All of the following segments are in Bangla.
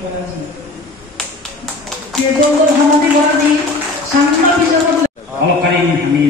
Kami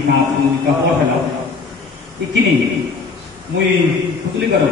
mampu kapal kalau ikini, mui putuli karo,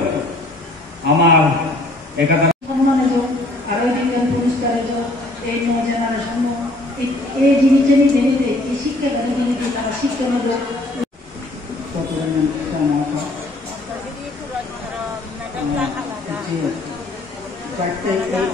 amar ekatan. সম্মান এলো আরো বিজ্ঞান পুরস্কার এলো এই নয় জেনারেশন এই জিনিসটা নিতে নিতে এই শিক্ষা কাজে নিতে তারা শিক্ষা নেবে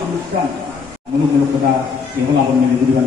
অনুষ্ঠান মূলক কথা কেবল আপন মেনে বুঝবেন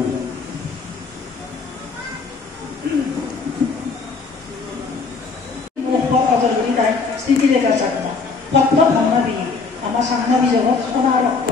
স্মৃতিরেখা চাকমা পত্র ভাঙা দিয়ে আমার সাংবাদিক জগৎ সোনা রক্ত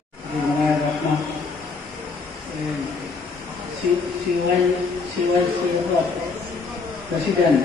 প্রেসিডেন্ট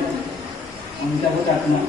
অমিতাভ চাকমা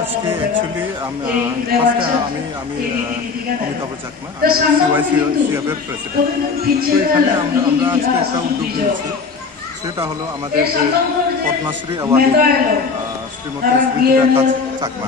আজকে অ্যাকচুয়ালি আমি অমিতাভ চাকমা সিআইসিএফের প্রেসিডেন্ট। তো এখানে আমরা আজকে একটা উদ্যোগ নিয়েছি, সেটা হলো আমাদের যে পদ্মশ্রী অ্যাওয়ার্ড শ্রীমতী স্মৃতিরেখা চাকমা,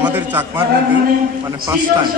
আমাদের চাকমার মধ্যে মানে ফার্স্ট টাইম।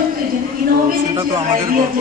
তো সেটা তো আমাদের গর্ব,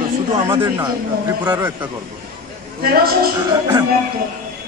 তো শুধু আমাদের না, ত্রিপুরারও একটা গর্ব।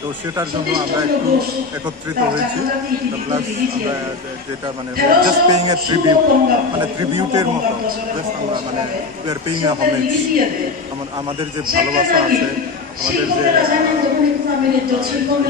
তো সেটার জন্য আমরা একটু একত্রিত হয়েছি, প্লাস আমরা যেটা মানে জাস্ট পেইং এ ট্রিবিউট, মানে ট্রিবিউটের মতো জাস্ট আমরা মানে we are paying A homage. আমাদের যে ভালোবাসা আছে, আমাদের যে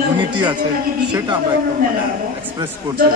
ইউনিটি আছে, সেটা আমরা একটু মানে এক্সপ্রেস করছি।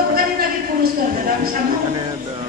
এখানে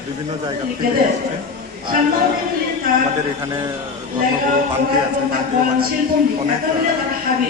বিভিন্ন জায়গা থেকে এসছে, আমাদের এখানে ধর্মগুরু পান্তি আছে, পান্তিও মানে অনেক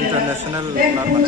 ইন্টারন্যাশনাল মানে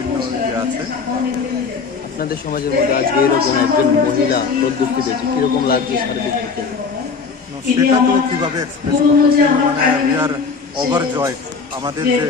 বিভিন্ন ইয়ে আছে। আপনাদের সমাজের মধ্যে আজকে এরকম একজন মহিলা পদক্ষেপ পেয়েছে, কিরকম লাগছে সার্বিক দিকে? সেটা তো কীভাবে এক্সপ্রেস করছে, মানে উই আর ওভার জয়েড। আমাদের যে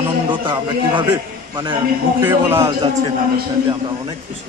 আনন্দটা আমরা কীভাবে মানে মুখে বলা যাচ্ছে না, আমরা অনেক খুশি।